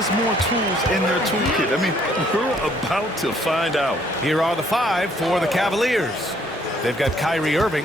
has more tools in their toolkit? I mean, we're about to find out. Here are the five for the Cavaliers. They've got Kyrie Irving,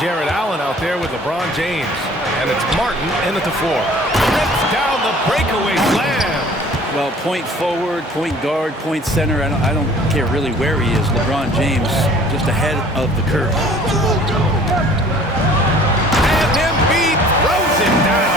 Jared Allen out there with LeBron James, and it's Martin in at the 4. Rips down the breakaway slam. Well, point forward, point guard, point center. I don't care really where he is. LeBron James just ahead of the curve. And Embiid throws it down.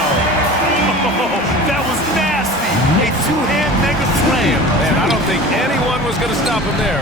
Oh, that was nasty. A two-hand mega slam. And I don't think anyone was going to stop him there.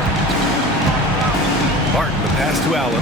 Martin, the pass to Allen.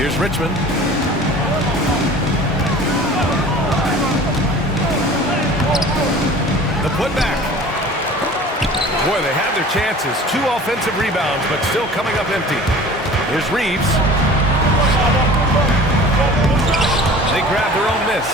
Here's Richmond. The putback. Boy, they had their chances. 2 offensive rebounds, but still coming up empty. Here's Reeves. They grab their own miss.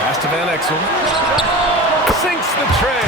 Pass to Van Exel. Sinks the tray.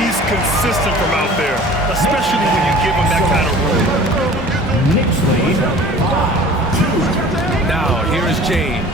He's consistent from out there, especially when you give him that kind of room. Knicks lead 5-2. Now, here is James.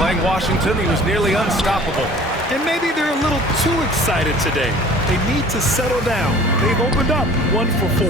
Playing Washington, he was nearly unstoppable. And maybe they're a little too excited today. They need to settle down. They've opened up 1 for 4.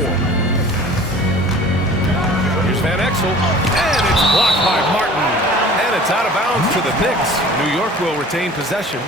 Here's Van Exel, and it's blocked by Martin. And it's out of bounds to the Knicks. New York will retain possession.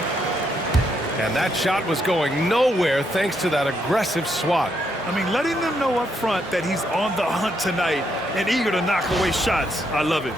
And that shot was going nowhere thanks to that aggressive swat. I mean, letting them know up front that he's on the hunt tonight and eager to knock away shots. I love it.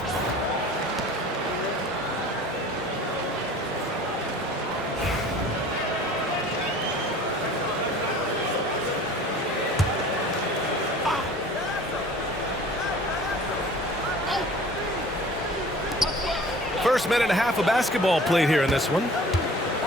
First minute and a half of basketball played here in this one.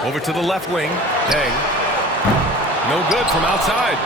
Over to the left wing. Dang. No good from outside.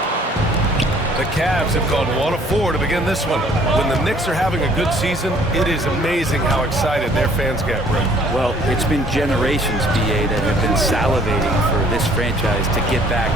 The Cavs have gone 1 of 4 to begin this one. When the Knicks are having a good season, it is amazing how excited their fans get, Brett. Well, it's been generations, BA, that have been salivating for this franchise to get back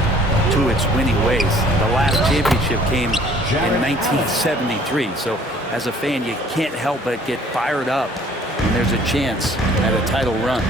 to its winning ways. The last championship came in 1973. So as a fan, you can't help but get fired up when there's a chance at a title run.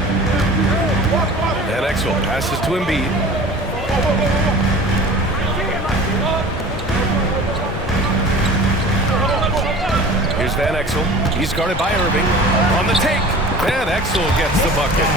Van Exel passes to Embiid. Here's Van Exel. He's guarded by Irving. On the take. Van Exel gets the bucket.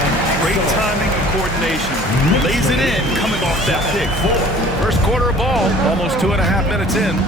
Great timing and coordination. Lays it in coming off that pick. First quarter of ball. Almost 2.5 minutes in.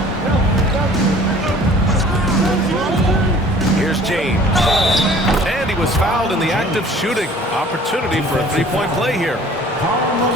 Here's James. And he was fouled in the act of shooting. Opportunity for a 3-point play here.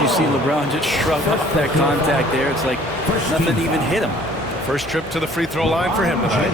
You see LeBron just shrug off that contact there. It's like nothing even hit him. First trip to the free throw line for him tonight.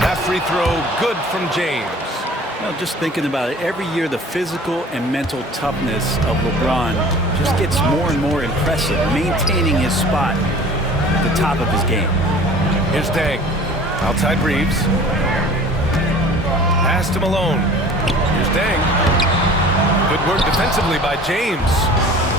That free throw good from James. You know, just thinking about it, every year the physical and mental toughness of LeBron just gets more and more impressive, maintaining his spot at the top of his game. Here's Dang. Outside Reeves. Pass to Malone. Here's Dang. Good work defensively by James.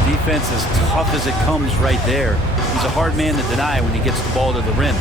Defense as tough as it comes right there. He's a hard man to deny when he gets the ball to the rim.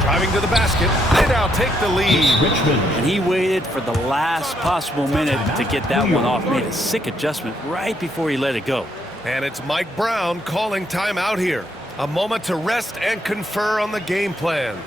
Driving to the basket. They now take the lead. Richmond. And he waited for the last possible minute to get that one off. Made a sick adjustment right before he let it go. And it's Mike Brown calling timeout here. A moment to rest and confer on the game plan.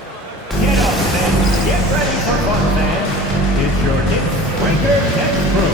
Get up, fans. Get ready for fun, fans. It's your Knicks Breaker Next Crew.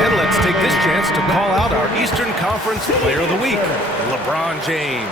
And let's take this chance to call out our Eastern Conference Player of the Week, LeBron James.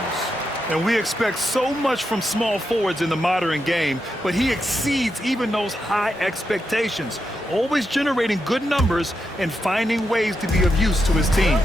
And we expect so much from small forwards in the modern game, but he exceeds even those high expectations, always generating good numbers and finding ways to be of use to his team.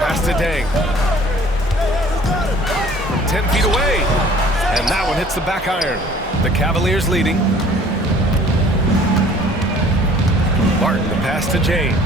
Pass to Dang. From 10 feet away. And that one hits the back iron. The Cavaliers leading. Martin, the pass to James.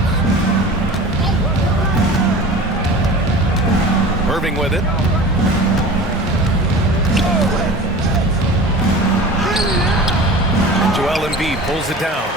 Irving with it. Joel Embiid pulls it down.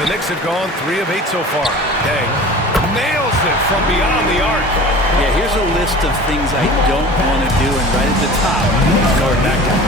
The Knicks have gone 3 of 8 so far. Dang. Nails it from beyond the arc. Yeah, here's a list of things I don't want to do, and right at the top, guard back down.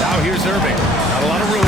Now here's Irving. Not a lot of room.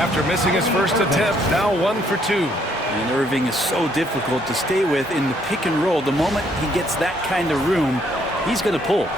After missing his first attempt, now 1 for 2. And Irving is so difficult to stay with in the pick and roll. The moment he gets that kind of room, he's going to pull.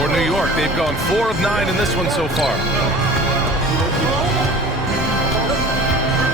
For New York, they've gone 4 of 9 in this one so far.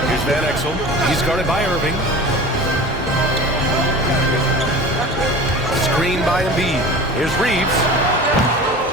Here's Van Exel. He's guarded by Irving. Screen by Embiid. Here's Reeves.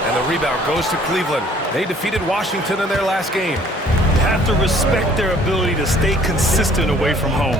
And the rebound goes to Cleveland. They defeated Washington in their last game. You have to respect their ability to stay consistent away from home,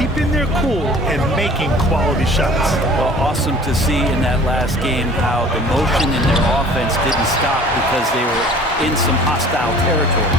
keeping their cool and making quality shots. Well, awesome to see in that last game how the motion in their offense didn't stop because they were in some hostile territory.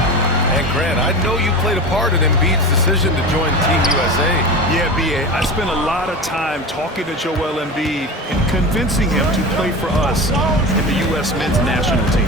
And Grant, I know you played a part in Embiid's decision to join Team USA. Yeah, B.A., I spent a lot of time talking to Joel Embiid and convincing him to play for us in the U.S. men's national team.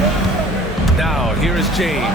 Now, here is James.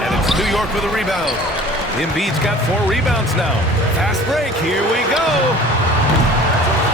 And it's New York with a rebound. Embiid's got 4 rebounds now. Fast break, here we go.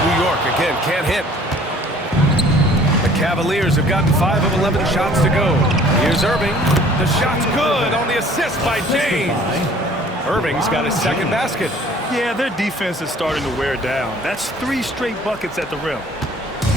New York, again, can't hit. The Cavaliers have gotten 5 of 11 shots to go. Here's Irving. The shot's good on the assist by James. Irving's got his second basket. Yeah, their defense is starting to wear down. That's 3 straight buckets at the rim.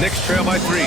Knicks trail by 3.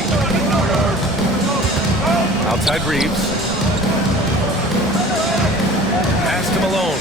Outside Reeves. Pass to Malone.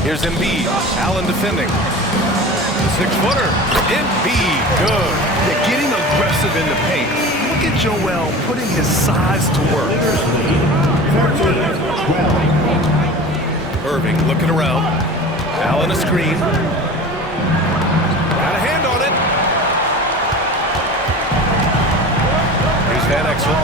Here's Embiid. Allen defending. The 6-footer. Embiid. Good. They're getting aggressive in the paint. Look at Joel putting his size to work. Irving looking around. Allen a screen. Got a hand on it. Here's Van Exel.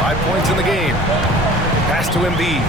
5 points in the game. Pass to Embiid.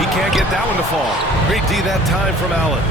He can't get that one to fall. Great D that time from Allen.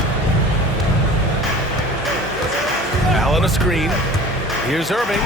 Allen a screen. Here's Irving.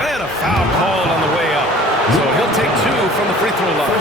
And a foul called on the way up. So he'll take 2 from the free throw line.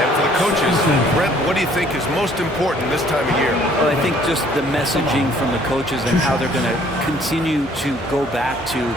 And for the coaches, Brent, what do you think is most important this time of year? Well, I think just the messaging from the coaches and how they're going to continue to go back to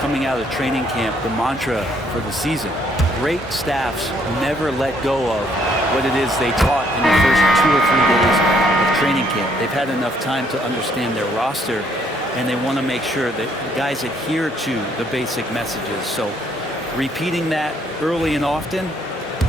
coming out of training camp, the mantra for the season. Great staffs never let go of what it is they taught in the first 2 or 3 days of training camp. They've had enough time to understand their roster, and they want to make sure that guys adhere to the basic messages. So repeating that early and often,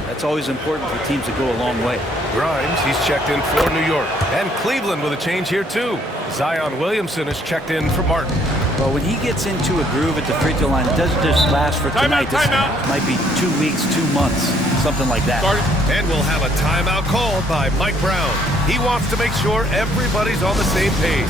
that's always important for teams to go a long way. Grimes, he's checked in for New York. And Cleveland with a change here, too. Zion Williamson is checked in for Martin. Well, when he gets into a groove at the free throw line, it doesn't just last for tonight. This might be 2 weeks, 2 months, something like that. And we'll have a timeout called by Mike Brown. He wants to make sure everybody's on the same page.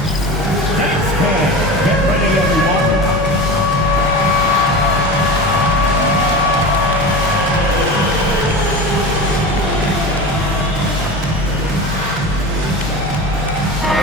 Get ready, everyone.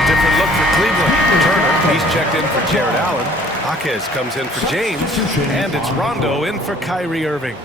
Different look for Cleveland. Turner, he's checked in for Jared Allen. Jaquez comes in for James. And it's Rondo in for Kyrie Irving.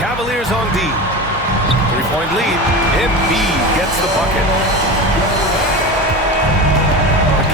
Cavaliers on D. 3-point lead. Embiid gets the bucket.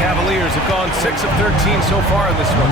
Cavaliers have gone 6 of 13 so far in this one.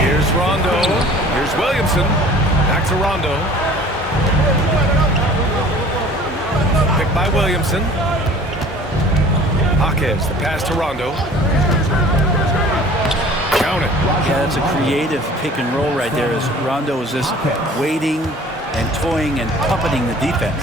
Here's Rondo. Here's Williamson. Back to Rondo. Picked by Williamson. Jaquez, the pass to Rondo. Count it. Yeah, that's a creative pick and roll right there as Rondo is just waiting and toying and puppeting the defense.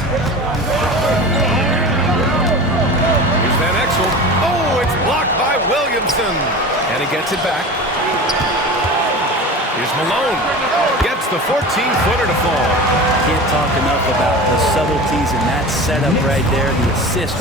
Here's Van Exel. Oh, it's blocked by Williamson. takes it back. Here's Malone. Gets the 14-footer to fall. Can't talk enough about the subtleties in that setup right there. The assist,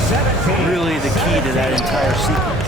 really the key to that entire sequence.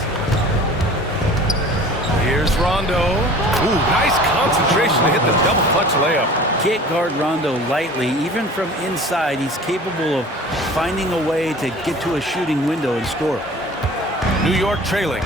Here's Rondo. Ooh, nice concentration to hit the double clutch layup. Can't guard Rondo lightly. Even from inside, he's capable of finding a way to get to a shooting window and score. New York trailing.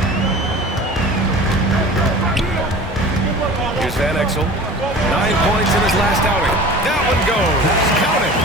Here's Van Exel. 9 points in his last outing. That one goes. Count it.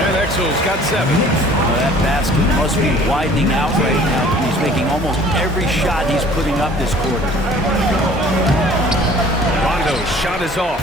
Van Exel's got 7. Well, that basket must be widening out right now. He's making almost every shot he's putting up this quarter. Rondo's shot is off.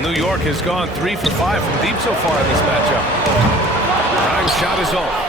New York has gone 3 for 5 from deep so far in this matchup. Grimes' shot is off.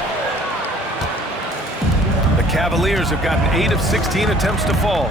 The Cavaliers have gotten 8 of 16 attempts to fall.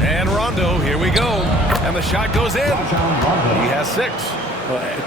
And Rondo, here we go. And the shot goes in. He has 6.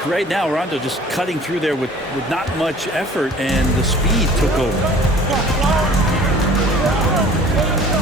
Right now, Rondo just cutting through there with not much effort, and the speed took over.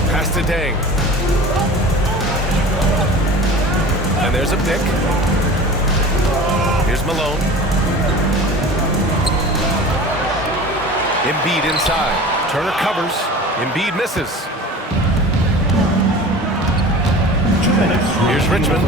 Pass to Deng. And there's a pick. Here's Malone. Embiid inside. Turner covers. Embiid misses. Here's Richmond.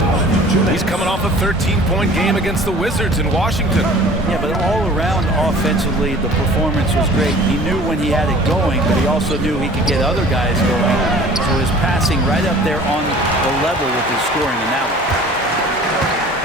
He's coming off a 13-point game against the Wizards in Washington. Yeah, but all around offensively, the performance was great. He knew when he had it going, but he also knew he could get other guys going. So his passing right up there on the level with his scoring in that one.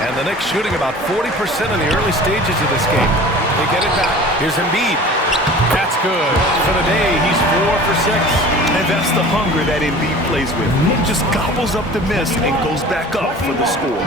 And the Knicks shooting about 40% in the early stages of this game. They get it back. Here's Embiid. That's good. For the day, he's 4 for 6. And that's the hunger that Embiid plays with. He just gobbles up the miss and goes back up for the score.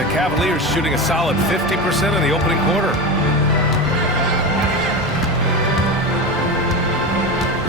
The Cavaliers shooting a solid 50% in the opening quarter.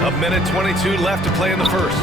A minute 22 left to play in the first.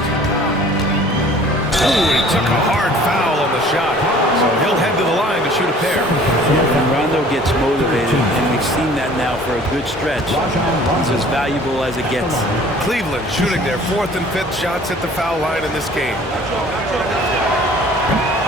Ooh, he took a hard foul on the shot. So he'll head to the line to shoot a pair. And Rondo gets motivated, and we've seen that now for a good stretch. He's as valuable as it gets. Cleveland shooting their 4th and 5th shots at the foul line in this game.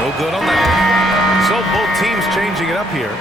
No good on that. So both teams changing it up here.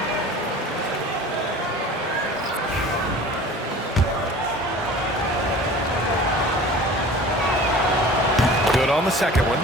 Good on the second one.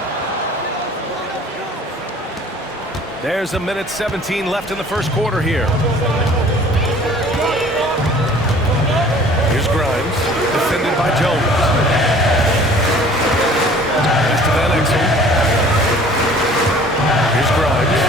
There's a minute 17 left in the first quarter here. Here's Grimes, defended by Jones. Pass to Van Exel. Here's Grimes.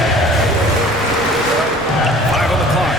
5 on the clock.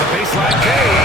The baseline game.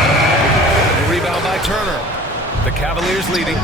The rebound by Turner. The Cavaliers leading.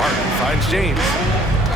Martin finds James.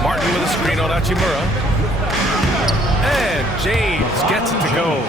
Martin with a screen on Hachimura. And James gets it to go.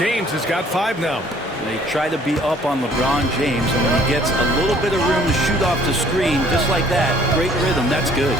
James has got 5 now. They try to be up on LeBron James, and when he gets a little bit of room to shoot off the screen, just like that, great rhythm, that's good.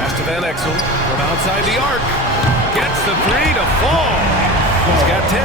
Pass to Van Exel from outside the arc. Gets the 3 to fall. He's got 10.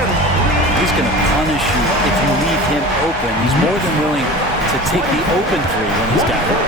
He's going to punish you if you leave him open. He's more than willing to take the open 3 when he's got it.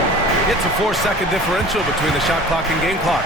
It's a 4-second differential between the shot clock and game clock.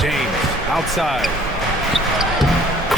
James outside.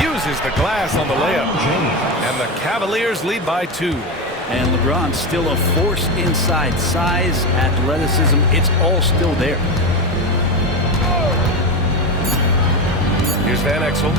Uses the glass on the layup. And the Cavaliers lead by 2. And LeBron still a force inside. Size, athleticism, it's all still there. Here's Van Exel.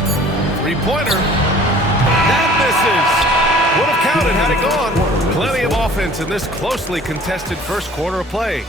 3-pointer. That misses. Would have counted had it gone. Plenty of offense in this closely contested first quarter of play.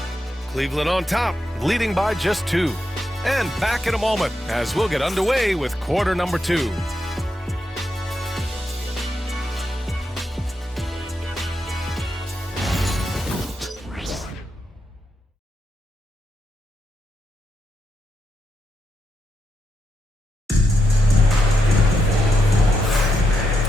Cleveland on top, leading by just 2. And back in a moment as we'll get underway with quarter number 2.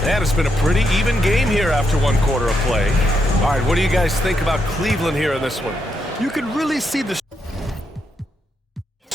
And it's been a pretty even game here after 1 quarter of play. All right, what do you guys think about Cleveland here in this one? You can really see the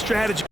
strategy